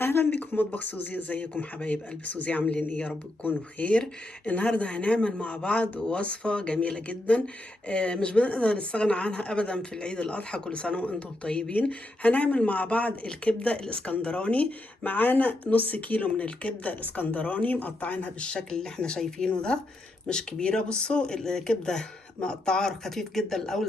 اهلا بكم مطبخ سوزي. ازيكم حبايب قلب سوزي؟ عاملين ايه؟ يا رب تكونوا بخير. النهارده هنعمل مع بعض وصفه جميله جدا. مش بنقدر نستغنى عنها ابدا في العيد الاضحى. كل سنه وانتم طيبين. هنعمل مع بعض الكبده الاسكندراني. معانا نص كيلو من الكبده الاسكندراني، مقطعينها بالشكل اللي احنا شايفينه ده، مش كبيره. بصوا الكبده مقطعها خفيف جدا الاول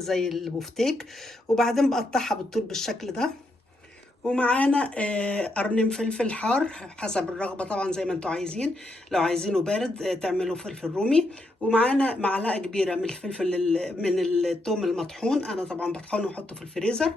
زي البفتيك، وبعدين بقطعها بالطول بالشكل ده. ومعانا قرن فلفل حار حسب الرغبة طبعا زي ما انتوا عايزين. لو عايزينه بارد تعملوا فلفل رومي. ومعانا معلقة كبيرة من الفلفل من الثوم المطحون، انا طبعا بطحنه واحطه في الفريزر.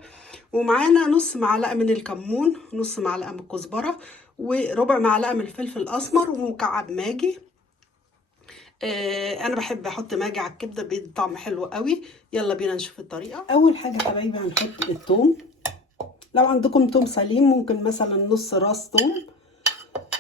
ومعانا نص معلقة من الكمون، نص معلقة من الكزبرة، وربع معلقة من الفلفل الاسمر، ومكعب ماجي. انا بحب احط ماجي على الكبدة، بيدي طعم حلو قوي. يلا بينا نشوف الطريقة. اول حاجة حبايبي هنحط الثوم. لو عندكم توم سليم ممكن مثلا نص راس توم.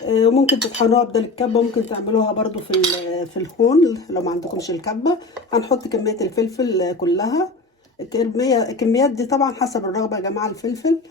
وممكن تطحنوها بدل الكبه، ممكن تعملوها برضو في الهون لو ما عندكمش الكبه. هنحط كميه الفلفل كلها. الكميات دي طبعا حسب الرغبه يا جماعه. الفلفل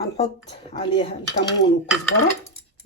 هنحط عليها الكمون والكزبره.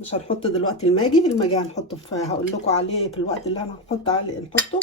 مش هنحط دلوقتي الماجي هنحطه هقول لكم عليه في الوقت اللي انا هحط عليه نحطه.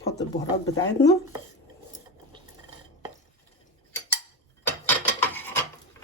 نحط البهارات بتاعتنا.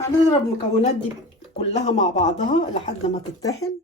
هنضرب المكونات دي كلها مع بعضها لحد ما تتطحن.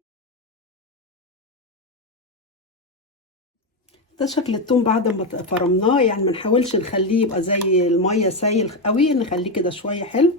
ده شكل التوم بعد ما فرمناه، يعني ما نحاولش نخليه يبقى زي الميه سايل قوي، نخليه كده شويه حلو.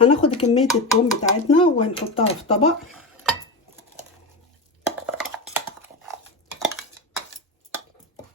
هناخد كميه التوم بتاعتنا وهنحطها في طبق.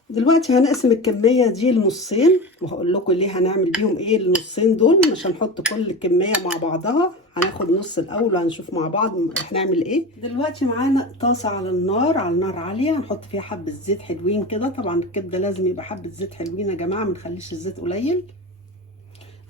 دلوقتي هنقسم الكميه دي لنصين، وهقول لكم ليه هنعمل بيهم ايه النصين دول. مش هنحط كل الكميه مع بعضها، هناخد نص الاول وهنشوف مع بعض هنعمل ايه. دلوقتي معانا طاسه على النار، على نار عاليه، هنحط فيها حبه زيت حلوين كده. طبعا الكبده لازم يبقى حبه زيت حلوين يا جماعه، ما نخليش الزيت قليل.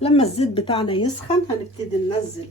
لما الزيت بتاعنا يسخن هنبتدي ننزل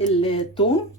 الثوم.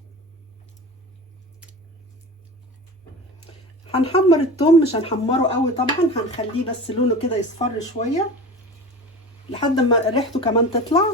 هنحمر الثوم، مش هنحمره قوي طبعا، هنخليه بس لونه كده يصفر شويه لحد ما ريحته كمان تطلع.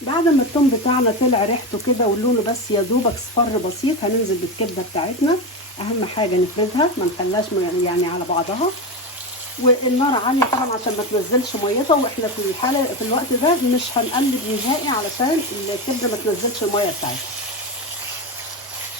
بعد ما الثوم بتاعنا طلع ريحته كده ولونه بس يا دوبك اصفر بسيط، هننزل بالكبده بتاعتنا. اهم حاجه نفردها، ما نخليهاش يعني على بعضها. والنار عاليه طبعا عشان ما تنزلش ميتها، واحنا في الحاله في الوقت ده مش هنقلب نهائي علشان الكبده ما تنزلش الميه بتاعتها.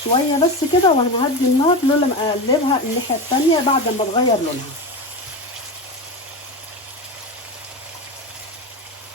شويه بس كده وهنهدي النار لولا ما اقلبها الناحيه التانيه بعد ما تغير لونها.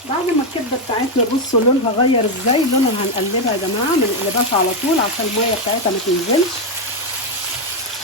بعد ما الكبده بتاعتنا بصوا لونها غير ازاي، لونها هنقلبها يا جماعه، ما نقلبهاش على طول عشان الميه بتاعتها ما تنزلش.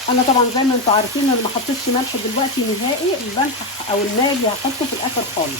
انا طبعا زي ما انتم عارفين انا ما حطيتش ملح دلوقتي نهائي، الملح او الماجي هحطه في الاخر خالص.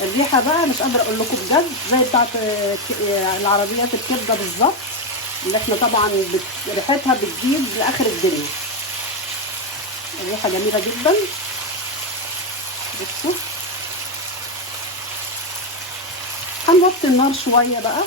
الريحه بقى مش قادره اقول لكم بجد، زي بتاعه العربيات الكبده بالظبط، اللي احنا طبعا ريحتها بتجيب لاخر الدنيا. الريحه جميله جدا. بصوا هنوطي النار شويه بقى.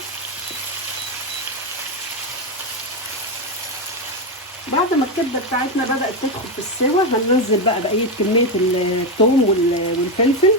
بعد ما الكبده بتاعتنا بدات تدخل في السوا هننزل بقى بقيه كميه الثوم والفلفل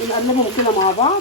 ونقلبهم كده مع بعض.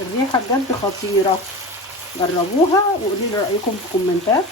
الريحه بجد خطيره، جربوها وقولوا لي رايكم في الكومنتات.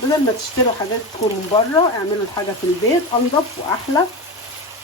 بدل ما تشتروا حاجات تكون من بره، اعملوا الحاجه في البيت، انضف واحلى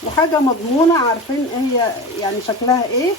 وحاجه مضمونه، عارفين ايه هي يعني شكلها ايه،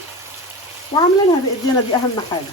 وعاملينها بايدينا، دي اهم حاجه.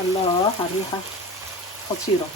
الله على الريحه خطيره.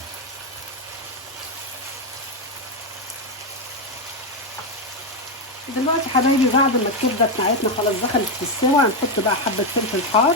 دلوقتي حبايبي بعد ما الكبده بتاعتنا خلاص دخلت في السوا، هنحط بقى حبه فلفل حار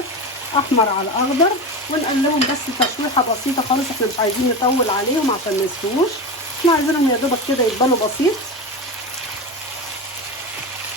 احمر على اخضر ونقلبهم بس تشويحه بسيطه خالص. احنا مش عايزين نطول عليهم عشان ما يستووش، احنا عايزينهم يا دوبك كده يتبلوا بسيط.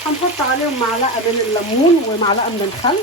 هنحط عليهم معلقه من الليمون ومعلقه من الخل.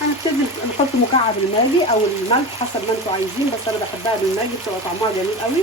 هنبتدي نحط مكعب الماجي او الملح حسب ما انتوا عايزين، بس انا بحبها بالماجي بتبقى طعمها جميل قوي،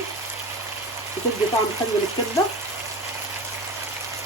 بتدي طعم حلو للكبده.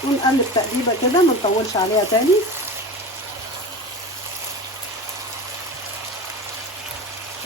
ونقلب تقليبه كده، ما نطولش عليها تاني.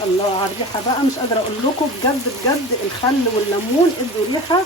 الله على الريحه بقى، مش قادره اقول لكم بجد بجد، الخل والليمون ادوا ريحه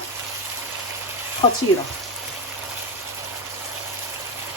خطيره.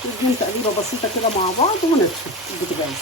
نديهم تقليبه بسيطه كده مع بعض ونطفي البوتاجاز،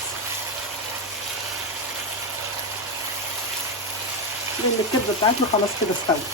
لان الكبده بتاعتنا خلاص كده استوت.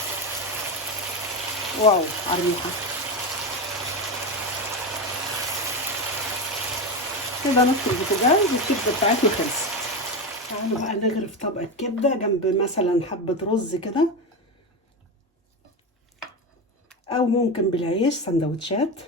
واو على الريحه. كده نطفي البوتاجاز والكبده بتاعتنا خلصت. تعالوا بقى نغرف طبقه كبده جنب مثلا حبه رز كده، او ممكن بالعيش سندوتشات.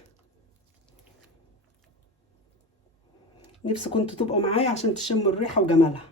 نفسي كنتوا تبقوا معايا عشان تشموا الريحه وجمالها.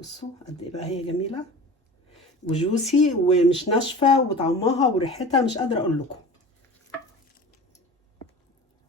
بصوا قد ايه بقى هي جميله وجوسي ومش ناشفه، وطعمها وريحتها مش قادره اقول لكم.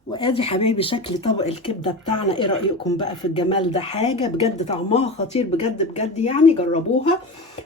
وادي حبايبي شكل طبق الكبده بتاعنا. ايه رايكم بقى في الجمال ده؟ حاجه بجد طعمها خطير بجد بجد، يعني جربوها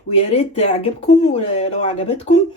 ويا ريت تعجبكم، ولو عجبتكم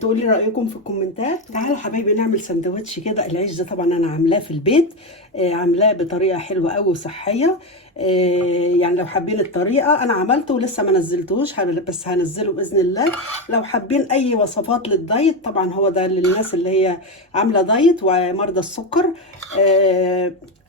تقولي رايكم في الكومنتات. تعالوا حبايبي نعمل سندوتش كده. العيش ده طبعا انا عاملاه في البيت، عاملاه بطريقه حلوه قوي وصحيه. يعني لو حابين الطريقه انا عملته ولسه ما نزلتوش، بس هنزله باذن الله. لو حابين اي وصفات للدايت، طبعا هو ده للناس اللي هي عامله دايت ومرضى السكر،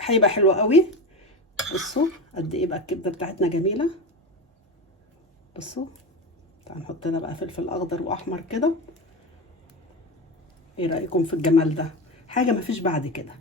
هيبقى حلو قوي. بصوا قد ايه بقى الكبده بتاعتنا جميله. بصوا تعالوا نحط لها بقى فلفل اخضر واحمر كده. ايه رايكم في الجمال ده؟ حاجه مفيش بعد كده،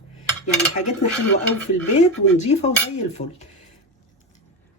يعني حاجتنا حلوه قوي في البيت ونظيفه وزي الفل.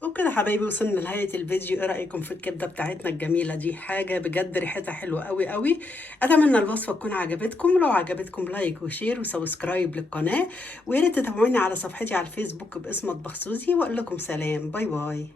وبكده حبايبي وصلنا لنهايه الفيديو. ايه رايكم في الكبده بتاعتنا الجميله دي؟ حاجه بجد ريحتها حلوه قوي قوي. اتمنى الوصفه تكون عجبتكم. لو عجبتكم لايك وشير وسبسكرايب للقناه، ويا ريت تتابعوني على صفحتي على الفيسبوك باسم مطبخ سوزي. واقول لكم سلام، باي باي.